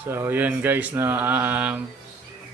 So, yun guys, no,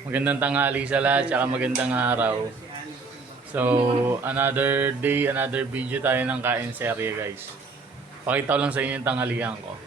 magandang tanghali sa lahat, tsaka magandang araw. So, another day, another video tayo ng kain serye guys. Pakita ko lang sa inyo yung tanghalian ko.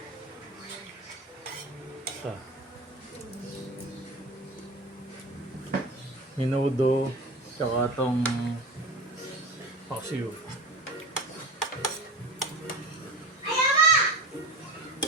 Ito. Minudo, tsaka itong paksiw.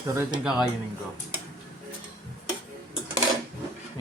Pero ito yung kakainin ko.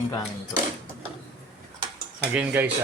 Yung kanin ko. Again guys,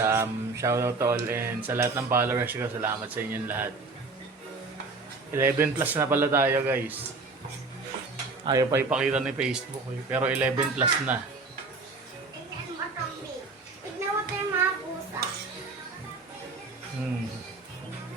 shout out to all and sa lahat ng followers ko, salamat sa inyong lahat. 11 plus na pala tayo guys. Ayaw pa ipakita ni Facebook eh, pero 11 plus na. Tignan mo, Tommy. Tignan mo tayo mga pusa.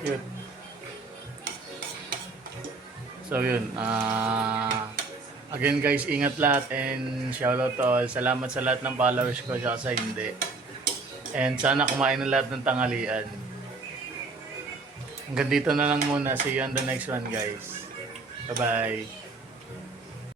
Cute. So yun, again guys, ingat lahat and shout out to all. Salamat sa lahat ng followers ko, tsaka sa hindi. And sana kumain na lahat ng tanghalian. Hanggang dito na lang muna. See you on the next one guys. Bye bye.